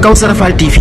Kawsara Fall TV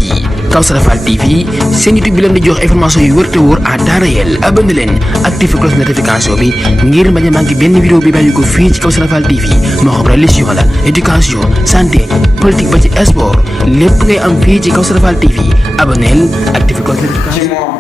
Kawsara Fall TV seen YouTube bi leen di jox information yu wër te wóor à temps réel abonné leen activé cloche notification bi ngir bañ a manqué benn vidéo bi bàyyi ko fii ci Kawsara Fall TV moo xam religion la éducation santé politique ba ci sport lépp ngay am fii ci Kawsara Fall TV abonné activé cloche notification. ci moom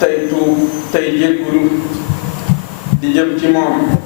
tey tuub tey jéggulu di jëm ci moom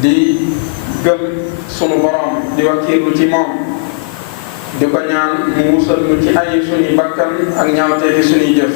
di gëm sunu borom di wakkiirlu ci moom di ko ñaan mu musal nu ci ay suñuy bakkan ak ñaawteefi suñuy jëf.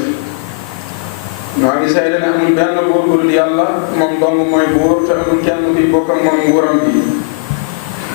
ñoo ngi seede ne amul benn buur bu dul yàlla moom dong mooy buur te amul kenn kuy bokk ak moom nguuram bi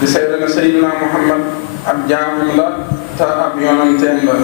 di seede ne Seydina Muhammad ab jaamam la te ab yonanteem la.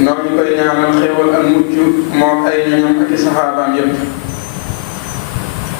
noo ngi koy ñaanal xéewal ak mucc moo ay ñoñam ak i saxaabaam yépp.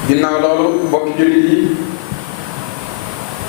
ginnaaw loolu bokki jullit yi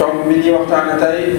tomb bi ñuy waxtaane tey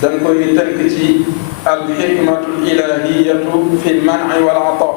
dañ koy tënk ci al xikmatul ilahiyatu fi lmani wal ata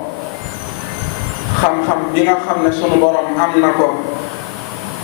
xam-xam bi nga xam ne sunu borom am na ko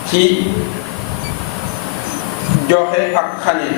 ci joxe ak xañe.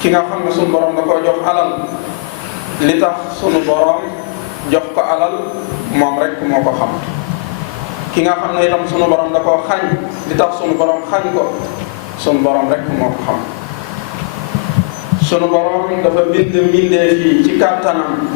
ki nga xam ne sunu borom da koo jox alal li tax sunu borom jox ko alal moom rek moo ko xam. ki nga xam ne itam sunu borom da koo xañ li tax sunu borom xañ ko sunu borom rek moo ko xam. sunu borom dafa bind mbindeef yi ci kàttanam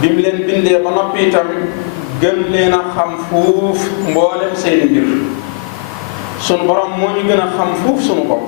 bi mu leen bindee ba noppi itam gën leen a xam fuuf mboolem seeni mbir. sunu borom moo ñu gën a xam fuuf sunu bopp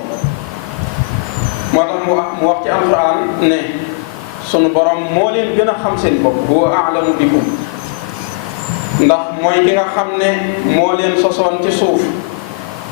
moo tax mu wax ci alquran ne sunu borom moo leen gën a xam seen bopp huwa a'lamu bikum ndax mooy ki nga xam ne moo leen sosoon ci suuf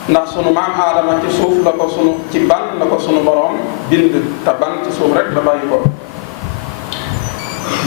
ndax sunu maam aadama ci suuf la ko ci ban la ko sunu borom bind te ban ci suuf rek la bàyyi ko.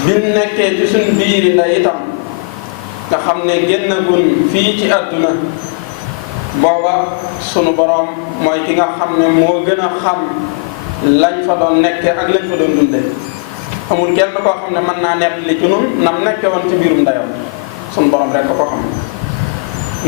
bi nekkee ci suñ biiri ndey itam nga xam ne génnagun fii ci àdduna booba sunu borom mooy ki nga xam ne moo gën a xam lañ fa doon nekkee ak lañ fa doon dunde amul kenn koo xam ne mën naa nekk li ci nun nam nekke woon ci biirum ndeyam sunu borom rek ko xam.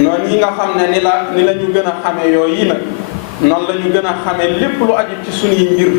noonu yi nga xam ne ni la ñu gën a xamee yooyu yi nag noonu la ñu gën a xamee lépp lu aju ci suñuy mbir.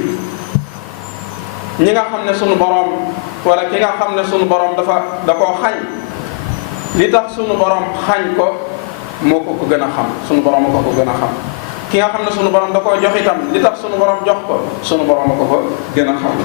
ñi nga xam ne sunu borom wala ki nga xam ne sunu borom da koo xañ li tax sunu borom xañ ko moo ko gën a xam sunu borom moo ko gën a xam. ki nga xam ne sunu borom da koo jox itam li tax sunu borom jox ko sunu borom moo ko gën a xam.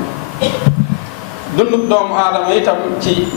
dundub doomu aadama itam ci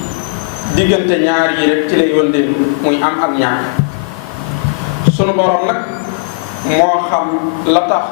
diggante ñaar yi rek ci lay wëndeelu muy am ak ñaar. sunu borom nag moo xam la tax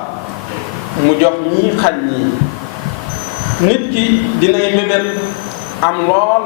mu jox ñii xañ ñii. nit ki dinay mébét am lool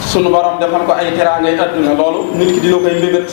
sunu borom defal ko ay teraangay àdduna loolu nit ki dina koy mébét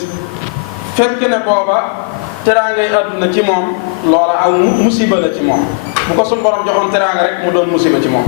fekk ne booba teraangay àdduna ci moom loola aw musiba la ci moom bu ko sunu borom joxoon teraanga rek mu doon musiba ci moom.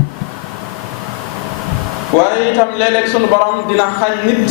waaye itam léeg-léeg sunu borom dina xañ nit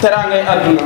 teraangay àdduna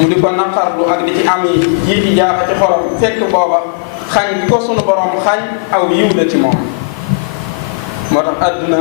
mu di ko naqarlu ak di ci am yi jiiti jaaxa ci xolam fekk booba xañ bi ko sunu borom xañ aw yiw la ci moom. moo tax àdduna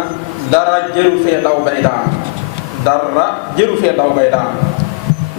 dara jëru fee daw bay daan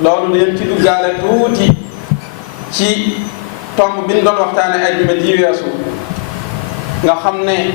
loolu leen ci duggaale tuuti ci tomb bi ñu doon waxtaane ajjuma ji weesu nga xam ne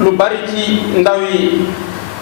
lu bari ci ndaw yi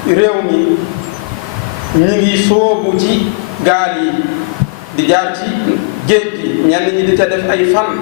réew mi ñu ngi sóobu ci gaal yi di jaar ci géej gi ñenn ñi di ca def ay fan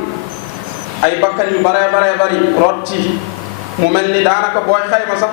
ay bakkan yu baree bari rot ci mu mel ni daanaka booy xayma sax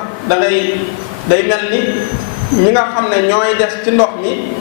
day mel ni ñi nga xam ne ñooy des ci ndox mi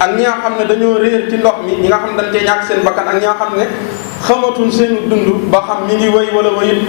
ak ñi nga xam ne dañoo réer ci ndox mi ñi nga xam ne dañ cee ñàkk seen bakkan ak ñi nga xam ne xamatuñ seenu dund ba xam mi ngi wëy wala wëyut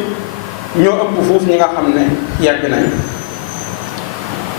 ñoo ëpp fuuf ñi nga xam ne yegg nañ.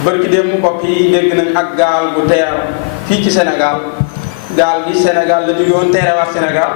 bërki dem mu bokk yi dégg nañ ak gaal bu teer fii ci Sénégal gaal gi Sénégal la jóge woon teerewaat Sénégal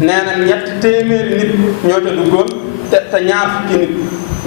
nee na 300 nit ñoo ca duggoon te ñaar fukki nit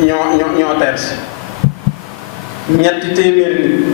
ñoo teer si 300 nit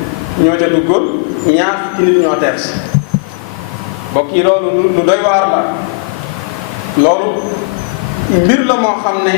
ñoo ca duggoon ñaar fukki nit ñoo teer si bokk yi loolu lu doy waar la. loolu mbir la moo xam ne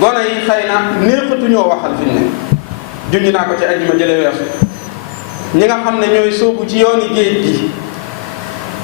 gone yi xëy na neexatuñoo waxal fi ne junj naa ko ci ajjuma jële weesu ñi nga xam ne ñooy sóobu ci yooni géej gi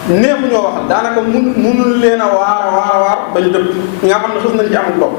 neexuñoo waxal daanaka munul leen a waar bañ dëpp ñi nga xam ne xës nañ ci amul bopp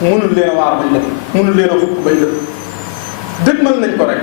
munul leen a waar bañ dëpp munul leen a xupp bañ dëpp dëgmal nañ ko rek.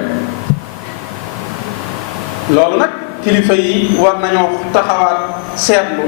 loolu nag kilifa yi war nañoo taxawaat seetlu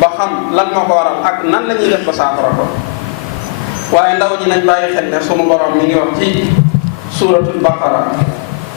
ba xam lan moo ko waral ak nan la ñuy def ba saafara ko waaye ndaw ñi nañ bàyyi xel ne sunu borom mi ngi wax ci suuratul baqara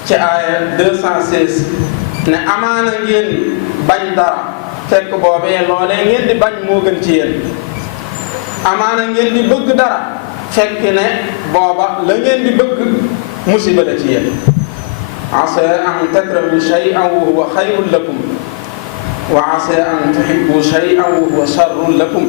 ci aaya 216 ne amaana ngeen bañ dara fekk boobee loolee ngeen di bañ moo gën ci yéen amaana ngeen di bëgg dara fekk ne booba la ngeen di bëgg musiba la ci yéen asa an takrahu shay'an wa huwa xayrun lakum wa asa an tuhibbu shay'an wa huwa sharrun lakum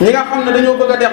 ñi nga xam ne dañoo bëgg a dem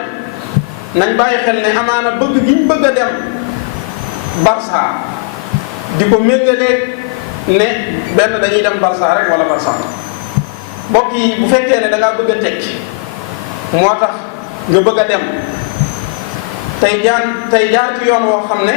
nañ bàyyi xel ne amaana bëgg gi ñu bëgg a dem Barça di ko méngaleeg ne benn dañuy dem Barça rek wala Barça mbokk yi bu fekkee ne da ngaa bëgg a tekki moo tax nga bëgg a dem tey jaar ci yoon woo xam ne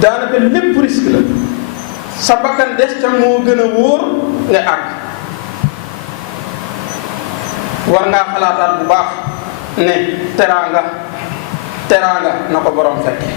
daanaka lépp risque la sa bakkan des ca moo gën a wóor nga àgg war ngaa xalaataat bu baax ne teraanga na ko borom fekke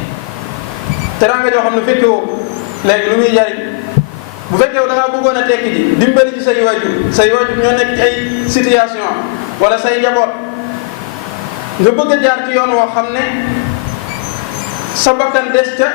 teraanga joo xam ne fekke woo léegi lu muy jariñ bu fekkee da ngaa bëggoon a tekki ji dimbali ci say waajur ñoo nekk ci ay situation wala say njaboot nga bëgg a jaar ci yoon woo xam ne sa bakkan des ca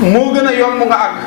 moo gën a yomb nga àgg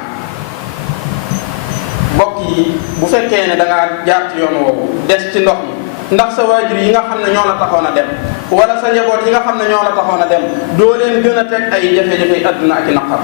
mbokk yi bu fekkee ne da ngaa jaar ci yoon woowu des ci ndox mi ndax sa waajur yi nga xam ne ñoo la taxoon a dem wala sa njaboot yi nga xam ne ñoo la taxoon a dem doo leen gën a teg ay jafe-jafe àdduna ak i naqar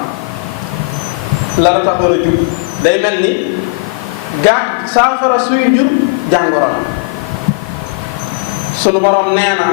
la la taxoon a jug day mel ni saafara suy jur jàngoro la sunu borom nee na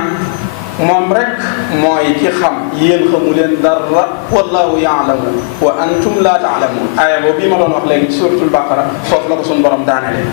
moom rek mooy ki xam yéen xamu leen dara wallahu yaalamu wa antum la taalamun aaya boobu bii ma doon wax léegi ci suratul baqara foofu la ko sunu borom daanele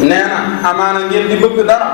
nee na amaana ngeen di bëgg dara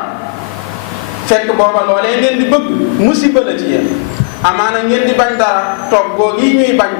fekk booba loolee ngeen di bëgg musiba la ci yéen amaana ngeen di bañ dara toggoo gi ñuy bañ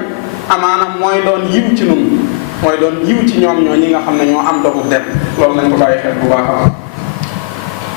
amaana mooy doon yiw ci nun mooy doon yiw ci ñoom ñi nga xam ne ñoo am dogu dem loolu nañ ko bàyyi xel bu baax a baax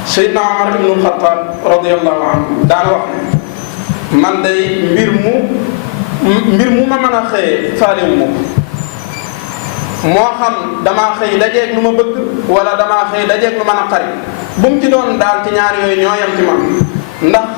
Seydina Omar ibnul Xattaab radiyallahu anhu daan wax ne man day mbir mu ma mën a xëyee faalewu ma ko moo xam damaa xëy dajeeg lu ma bëgg wala damaa xëy dajeeg lu ma naqari bu mu ci doon daal ci ñaar yooyu ñoo yem ci man ndax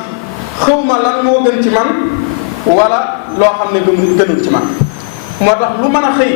xëw ma lan moo gën ci man wala loo xam ne gënul ci man moo tax lu mën a xëy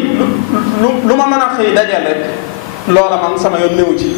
lu ma mën a xëy dajeel rek loola man sama yoon néew ci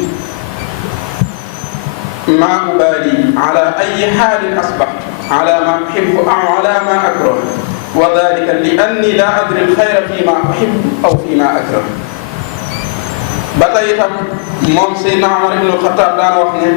ma ubaali ala ayi xaalin asbaxtu ala ma uhibbu aw ala ma akrah wa dalika li anni la adri alxayra fi ma uhibbu aw fi ma akrah ba tey itam moom Seydina Omar ibn Xattaab daan wax ne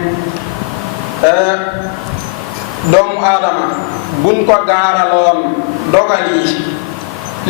doomu aadama buñ ko gaaraloon dogal yi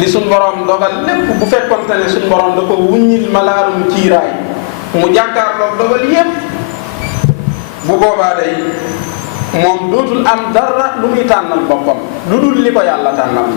li suñ borom dogal lépp bu fekkonte ne suñ borom da ko wuññil malaarum kiiraay mu jàkkaarloog dogal yépp bu boobaa day moom dootul am dara lu muy tànnal boppam lu dul li ko yàlla tànnal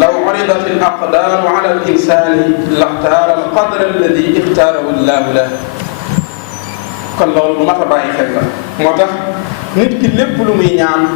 law uridat al aqdaaru ala al insani laxtaara al qadra alladi ixtaarahu llahu lah kon loolu lu mat a bàyyi xel la moo tax nit ki lépp lu muy ñaan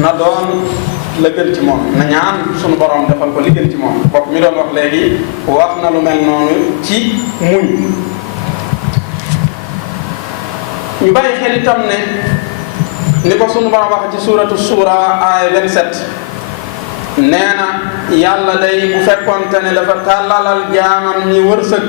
na doon la gën ci moom na ñaan sunu borom defal ko li gën ci moom bopp mi doon wax léegi wax na lu mel noonu ci muñ ñu bàyyi xel itam ne ni ko sunu borom wax ci suuratu suura aaya 27 nee na yàlla day bu fekkonte ne dafa tàllalal jaamam ñi wërsëg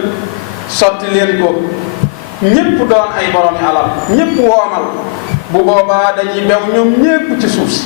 sotti leen ko ñépp doon ay boromi alal ñépp woomal bu boobaa dañuy bew ñoom ñépp ci suuf si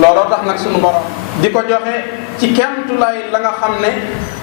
looloo tax nag sunu borom di ko joxe ci kemtulaay la nga xam ne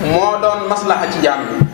moo doon maslaha ci jaam bi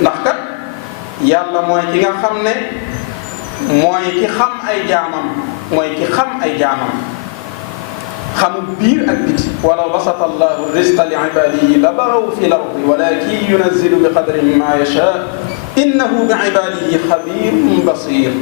ndax kat yàlla mooy ki nga xam ne mooy ki xam ay jaamam mooy ki xam ay jaamam xamul biir ak biti walaw basata allahu rizqa li ibadihi la bagaw fi l ardi walakin yunazzilu bi qadrin ma yasha innahu bi ibadihi xabirun basir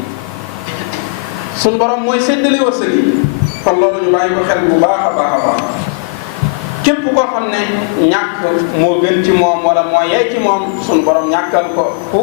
suñ borom mooy séddale wërsëg yi kon loolu ñu bàyyi ko xel bu baax a baax a baax képp koo xam ne ñàkk moo gën ci moom wala moo yey ci moom sunu borom ñàkkal ko ku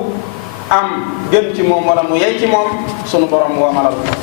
am gën ci moom wala mu yey ci moom sunu borom womalal ko.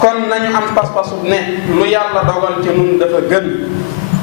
kon nañu am pas-pasu ne lu yàlla dogal ci nun dafa gën,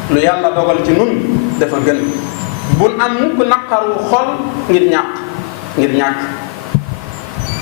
lu yàlla dogal ci nun dafa gën. bun am mukk naqaru xol ngir ñàkk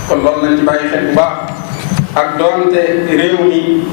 kon loolu nañ ci bàyyi xel bu baax. ak doonte réew mi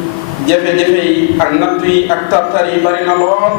jafe-jafe yi ak nattu yi ak tartar yi bari na lool,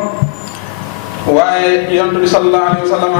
waaye yonent bi sallallahu alayhi wa sallam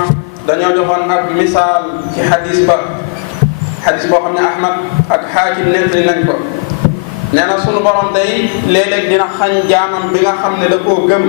dañoo joxoon ab misaal ci xadis boo xam ne Ahmad ak Xaakim nettali nañ ko. nee na sunu borom day léeg-léeg dina xañ jaamam bi nga xam ne da koo gëm,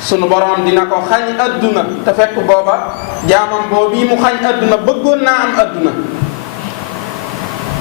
sunu borom dina ko xañ adduna te fekk booba jaamam boobu mu xañ adduna bëggoon naa am adduna,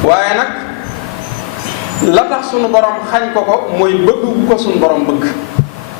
waaye nag la tax sunu borom xañ ko mooy bëgg bu ko sunu borom bëgg,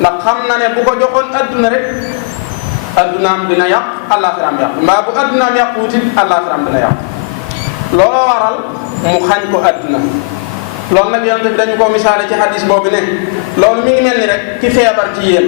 ndax xam na ne bu ko joxoon adduna rek addunaam dina yàq àllaaxiraam yàq, mbaa bu addunaam yàq wutit àllaaxiraam dina yàq. looloo waral mu xañ ko adduna. loolu nag yonent bi dañu ko misaale ci hadis boobu ne loolu mi ngi mel ni rek ci feebar ci yéen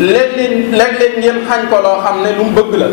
léeg-léeg ngeen xañ ko loo xam ne lu mu bëgg la,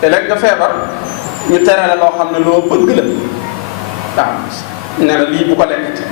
te léeg nga feebar ñu tere la loo xam ne loo bëgg la waaw ne la lii bu ko lekkati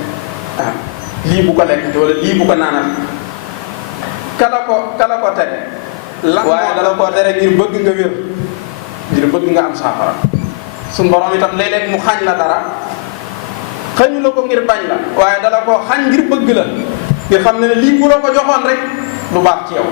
waaw lii bu ko lekkati wala lii bu ko naanati kala ko tere la waaye dala koo tere ngir bëgg nga wér, ngir bëgg nga am saafara. suñu borom itam léeg-léeg mu xañ la dara xañu la ko ngir bañ la, waaye dala koo xañ ngir bëgg la, ngir xam ne lii bu la ko joxoon rek du baax ci yow.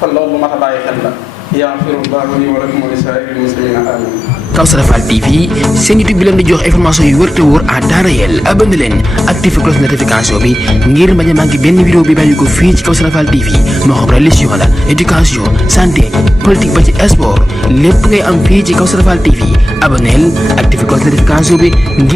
kon loolu lu mat a bàyyi xel la. yaxfirullahu li wa lakum wa li saa'iril muslimina amin. Kawsara Fall TV seen YouTube bi leen di jox information yu wër te wóor à temps réel. abonné leen activé cloche notification bi ngir bañ a manqué benn vidéo bi bàyyi ko fii ci Kawsara Fall TV moo xam religion la, éducation, santé, politique ba ci sport lépp ngay am fii ci Kawsara Fall TV. abonneel activé cloche notification bi ngir